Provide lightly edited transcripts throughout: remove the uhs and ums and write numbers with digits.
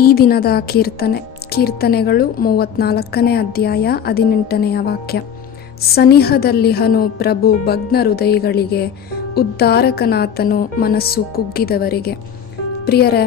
ಈ ದಿನದ ಕೀರ್ತನೆಗಳು 34ನೇ ಅಧ್ಯಾಯ 18ನೆಯ ವಾಕ್ಯ. ಸನಿಹದಲ್ಲಿಹನು ಪ್ರಭು ಭಗ್ನ ಹೃದಯಿಗಳಿಗೆ, ಉದ್ಧಾರಕನಾತನು ಮನಸ್ಸು ಕುಗ್ಗಿದವರಿಗೆ. ಪ್ರಿಯರೇ,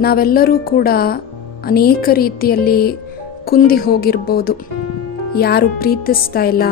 ನಾವೆಲ್ಲರೂ ಕೂಡ ಅನೇಕ ರೀತಿಯಲ್ಲಿ ಕುಂದಿ ಹೋಗಿರ್ಬೋದು. ಯಾರು ಪ್ರೀತಿಸ್ತಾ ಇಲ್ಲ,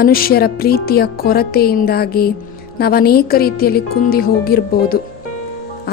ಮನುಷ್ಯರ ಪ್ರೀತಿಯ ಕೊರತೆಯಿಂದಾಗಿ ನಾವು ಅನೇಕ ರೀತಿಯಲ್ಲಿ ಕುಂದಿ ಹೋಗಿರ್ಬೋದು.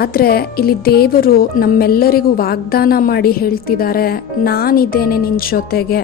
ಆದರೆ ಇಲ್ಲಿ ದೇವರು ನಮ್ಮೆಲ್ಲರಿಗೂ ವಾಗ್ದಾನ ಮಾಡಿ ಹೇಳ್ತಿದ್ದಾರೆ, ನಾನಿದ್ದೇನೆ ನಿನ್ನ ಜೊತೆಗೆ,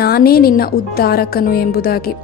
ನಾನೇ ನಿನ್ನ ಉದ್ಧಾರಕನು ಎಂಬುದಾಗಿ.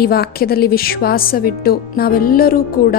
ಈ ವಾಕ್ಯದಲ್ಲಿ ವಿಶ್ವಾಸವಿಟ್ಟು ನಾವೆಲ್ಲರೂ ಕೂಡ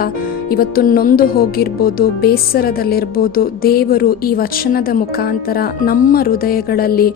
ಇವತ್ತು ನೊಂದು ಹೋಗಿರ್ಬೋದು, ಬೇಸರದಲ್ಲಿರ್ಬೋದು. ದೇವರು ಈ ವಚನದ ಮುಖಾಂತರ ನಮ್ಮ ಹೃದಯಗಳಲ್ಲಿ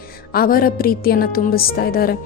ಅವರ ಪ್ರೀತಿಯನ್ನು ತುಂಬಿಸ್ತಾ ಇದ್ದಾರೆ.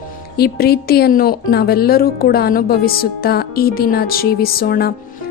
ಈ ಪ್ರೀತಿಯನ್ನು ನಾವೆಲ್ಲರೂ ಕೂಡ ಅನುಭವಿಸುತ್ತಾ ಈ ದಿನ ಜೀವಿಸೋಣ.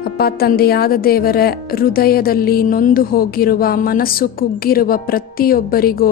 ಅಪ್ಪ ತಂದೆಯಾದ ದೇವರೇ, ಹೃದಯದಲ್ಲಿ ನೊಂದು ಹೋಗಿರುವ, ಮನಸ್ಸು ಕುಗ್ಗಿರುವ ಪ್ರತಿಯೊಬ್ಬರಿಗೂ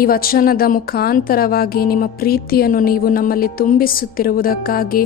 ಈ ವಚನದ ಮುಖಾಂತರವಾಗಿ ನಿಮ್ಮ ಪ್ರೀತಿಯನ್ನು ನೀವು ನಮ್ಮಲ್ಲಿ ತುಂಬಿಸುತ್ತಿರುವುದಕ್ಕಾಗಿ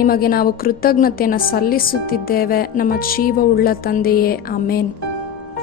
ನಿಮಗೆ ನಾವು ಕೃತಜ್ಞತೆಯನ್ನು ಸಲ್ಲಿಸುತ್ತಿದ್ದೇವೆ. ನಮ್ಮ ಜೀವವುಳ್ಳ ತಂದೆಯೇ, ಆಮೇನ್.